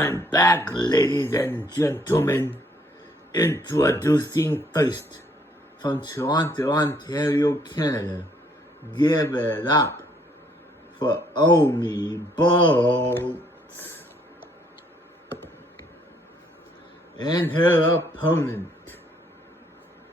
I'm back, ladies and gentlemen. Introducing first, from Toronto, Ontario, Canada. Give it up for Omi Bolts and her opponent,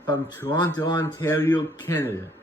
from Toronto, Ontario, Canada.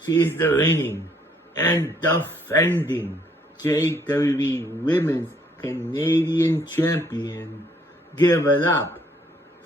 She's the reigning and defending JWE Women's Canadian Champion. Give it up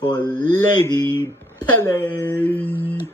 for Lady Pele.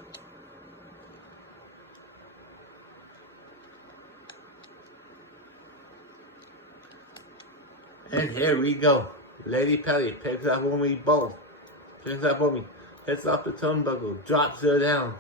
And here we go. Lady Pele picks up Omi Bolt. Picks up Omi. Hits off the turnbuckle. Drops her down.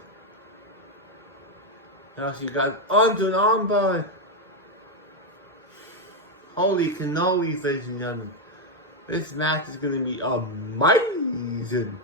Now she got onto an armbar. Holy cannolis, ladies and gentlemen. This match is going to be amazing.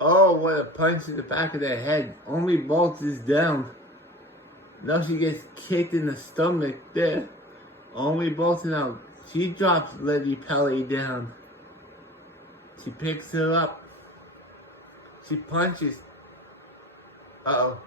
Oh, what a punch in the back of the head. Omi Bolt is down. Now she gets kicked in the stomach there. Omi Bolt now. She drops Lady Pele down. She picks her up. She punches. Uh-oh.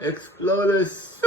Exploder suplex.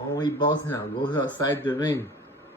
Omi Bolt now goes outside the ring.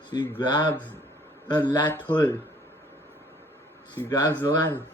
She grabs the ladder. She grabs the ladder.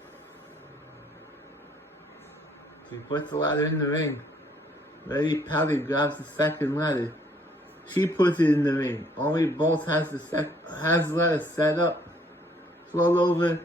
She puts the ladder in the ring. Lady Pele grabs the second ladder. She puts it in the ring. Omi Bolt has the ladder set up. Float over.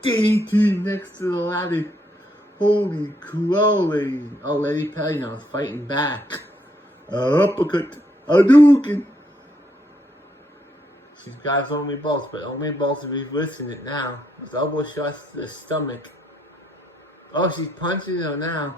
DDT next to the ladder. Holy crow, lady. Oh, Lady Pele now is fighting back. Uppercut. Hadouken. She's got Omi Bolt, but Omi Bolt is reversing it now. With elbow shots to the stomach. Oh, she's punching her now.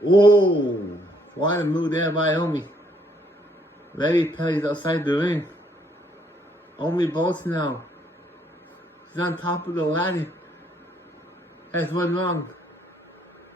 Whoa. What a move there by Omi. Lady Pele's outside the ring. Omi Bolt now. She's on top of the ladder. That's one wrong.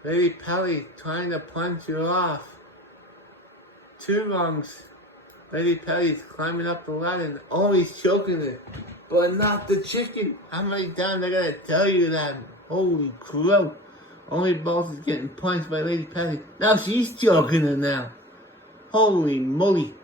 Lady Pele trying to punch her off. Two wrongs. Lady Pele's climbing up the ladder and always choking her. But not the chicken. How many times I gotta tell you that? Holy crow. Omi Bolt is getting punched by Lady Pele. Now she's choking her now. Holy moly.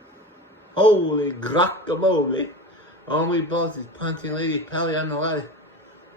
Holy guacamole. Omi Bolt is punching Lady Pele on the ladder.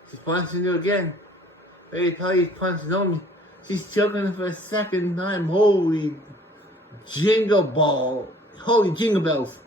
She's punching her again. Lady Pele is punching Omi. She's choking her for a second time. Holy jingle ball. Holy jingle bells.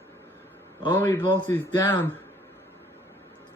Omi Bolt is down.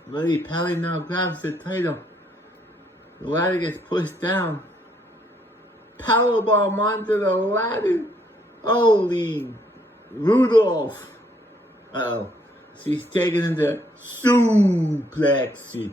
Lady Pele now grabs the title. The ladder gets pushed down. Powerbomb onto the ladder. Holy Rudolph. Uh-oh. She's taken into Suplex City.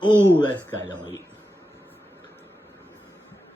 Oh, that's kind of late.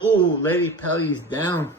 Oh, Lady Pele's down.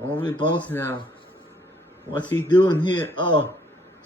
Omi Bolt now. What's he doing here? Oh,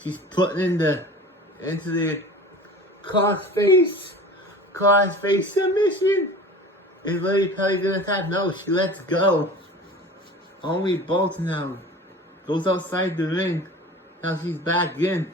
she's putting into the crossface submission. Is Lady Pele gonna attack? No, she lets go. Omi Bolt now goes outside the ring. Now she's back in.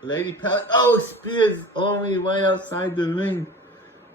Lady Pele, oh, spears Omi right outside the ring.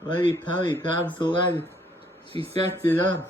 Lady Pele grabs the ladder. She sets it up.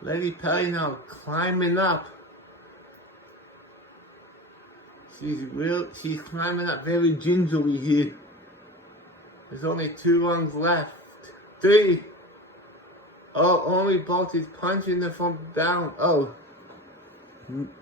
Lady Pele now climbing up. She's climbing up very gingerly here. There's only 2 rungs left. 3. Oh, Omi Bolt is punching her from down. Oh.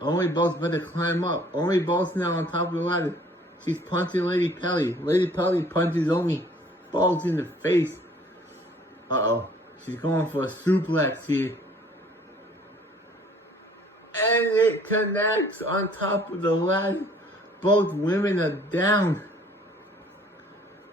Omi Bolt's better climb up. Omi Bolt's now on top of the ladder. She's punching Lady Pele. Lady Pele punches Omi Bolt in the face. Uh-oh. She's going for a suplex here. And it connects on top of the ladder. Both women are down.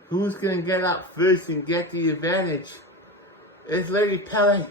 Who's going to get up first and get the advantage? It's Lady Pele.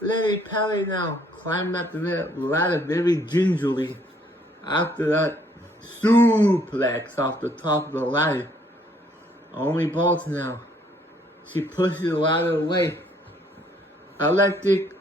Lady Pele now climbing up the ladder very gingerly. After that suplex off the top of the ladder. Omi Bolt now. She pushes the ladder away. Electric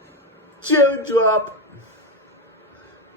chill drop.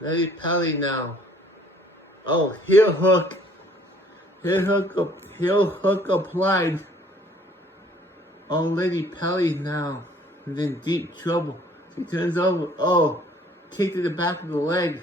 Lady Pelly now. Oh, heel hook. Heel hook applied. Oh, Lady Pelly now is in deep trouble. She turns over. Oh, kick to the back of the leg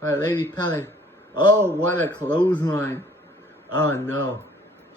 by Lady Pelly. Oh, what a clothesline. Oh no,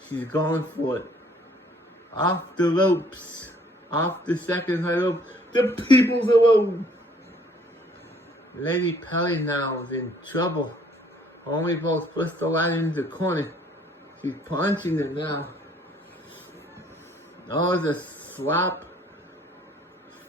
she's going for it. Off the ropes. Off the second high rope. The people's alone. Lady Pelly now is in trouble. Only both puts the ladder into the corner. She's punching it now. Oh, there's a slap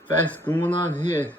fest going on here.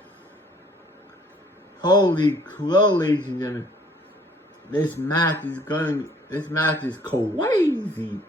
Holy crow, ladies and gentlemen. This match is crazy.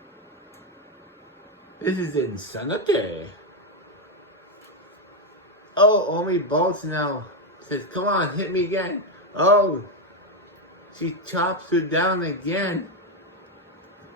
This is insanity. Oh, Omi bolts now. Says, come on, hit me again. Oh, she chops her down again.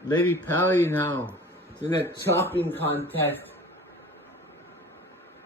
Lady Pelly now. It's in a chopping contest.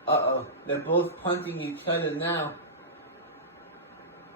Uh-oh, they're both punching each other now.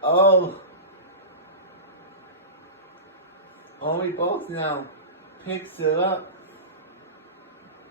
Oh. Omi bolts now. Picks her up.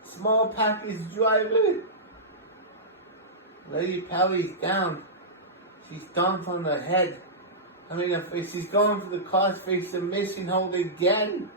Small package driver. Lady Pelly's down. She stomps on her head. She's going for the crossface submission hold again.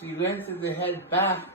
She wrenches the head back.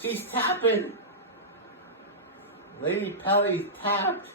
She's tapping. Lady Pelly's tapped.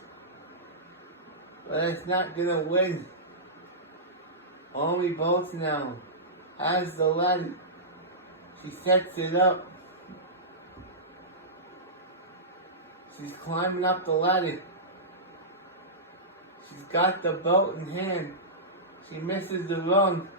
But it's not gonna win. Omi bolts now. Has the ladder. She sets it up. She's climbing up the ladder. She's got the belt in hand. She misses the run.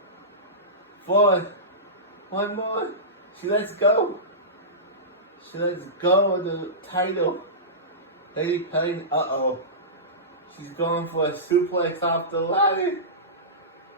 Forward. One more. She lets go. She lets go of the title. Lady Pelly, uh-oh. She's going for a suplex off the ladder.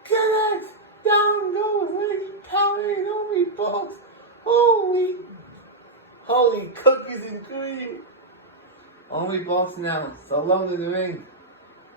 Get it! Down goes Lady Pelly and Omi bolts. Holy cookies and cream. Omi bolts now. So alone in the ring.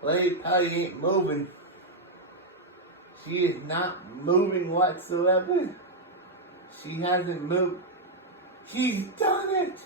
Lady Pelly ain't moving. She is not moving whatsoever. She hasn't moved. She's done it.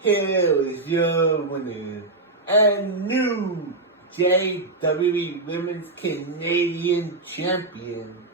Here is your winner and new JWE Women's Canadian Champion,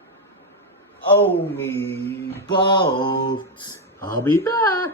Omi Bolts. I'll be back.